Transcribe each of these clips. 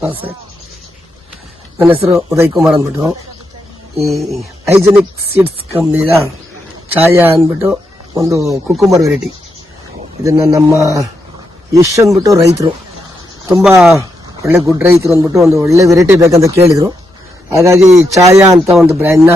ಹಾಂ ಸರ್, ನನ್ನ ಹೆಸರು ಉದಯ್ ಕುಮಾರ್ ಅಂದ್ಬಿಟ್ಟು. ಈ ಹೈಜೆನಿಕ್ ಸೀಡ್ಸ್ ಕಂಪ್ನಿದ ಛಾಯಾ ಅಂದ್ಬಿಟ್ಟು ಒಂದು ಕುಕುಂಬರ್ ವೆರೈಟಿ. ಇದನ್ನು ನಮ್ಮ ಯಶ್ ಅಂದ್ಬಿಟ್ಟು ರೈತರು, ತುಂಬ ಒಳ್ಳೆ ಗುಡ್ ರೈತರು ಅಂದ್ಬಿಟ್ಟು ಒಂದು ಒಳ್ಳೆ ವೆರೈಟಿ ಬೇಕಂತ ಕೇಳಿದರು. ಹಾಗಾಗಿ ಛಾಯಾ ಅಂತ ಒಂದು ಬ್ರ್ಯಾಂಡ್ನ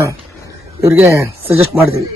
ಇವ್ರಿಗೆ ಸಜೆಸ್ಟ್ ಮಾಡಿದ್ವಿ.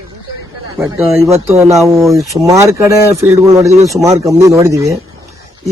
ಬಟ್ ಇವತ್ತು ನಾವು ಸುಮಾರು ಕಡೆ ಫೀಲ್ಡ್ಗಳು ನೋಡಿದ್ದೀವಿ, ಸುಮಾರು ಕಂಪ್ನಿ ನೋಡಿದ್ದೀವಿ.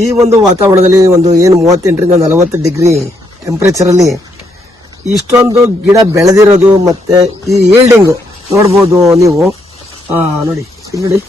ಈ ಒಂದು ವಾತಾವರಣದಲ್ಲಿ ಒಂದು ಏನು 38ರಿಂದ 40 ಡಿಗ್ರಿ ಟೆಂಪ್ರೇಚರಲ್ಲಿ ಇಷ್ಟೊಂದು ಗಿಡ ಬೆಳೆದಿರೋದು ಮತ್ತು ಈ ಈಲ್ಡಿಂಗು ನೋಡ್ಬೋದು ನೀವು. ನೋಡಿ ಇಲ್ಲಿ ನೋಡಿ,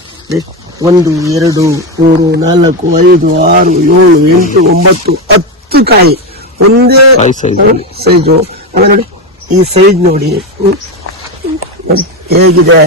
1 2 3 4 5 6 7 8 9 10 ಕಾಯಿ ಒಂದೇ ಸೈಜು. ನೋಡಿ ಈ ಸೈಜ್ ನೋಡಿ ಹೇಗಿದೆ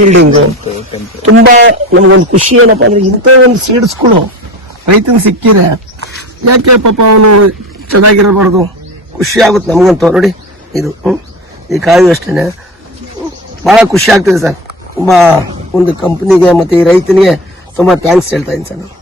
ಈಲ್ಡಿಂಗು. ತುಂಬಾ ನಮಗೊಂದು ಖುಷಿ ಏನಪ್ಪಾ ಅಂದ್ರೆ ಇಂಥ ಒಂದು ಸೀಡ್ಸ್ಗಳು ರೈತನ ಸಿಕ್ಕಿದೆ. ಯಾಕೆ ಪಾಪ ಅವನು ಚೆನ್ನಾಗಿರಬಾರ್ದು, ಖುಷಿ ಆಗುತ್ತೆ ನಮಗಂತೂ. ನೋಡಿ ಇದು ಈ ಕಾಯಿ ಅಷ್ಟೇನೆ ಬಹಳ ಖುಷಿ ಆಗ್ತದೆ ಸರ್. ತುಂಬಾ ಒಂದು ಕಂಪನಿಗೆ ಮತ್ತೆ ಈ ರೈತನಿಗೆ ತುಂಬಾ ಥ್ಯಾಂಕ್ಸ್ ಹೇಳ್ತಾ ಇದ್ದೀನಿ ಸರ್ ನಾನು.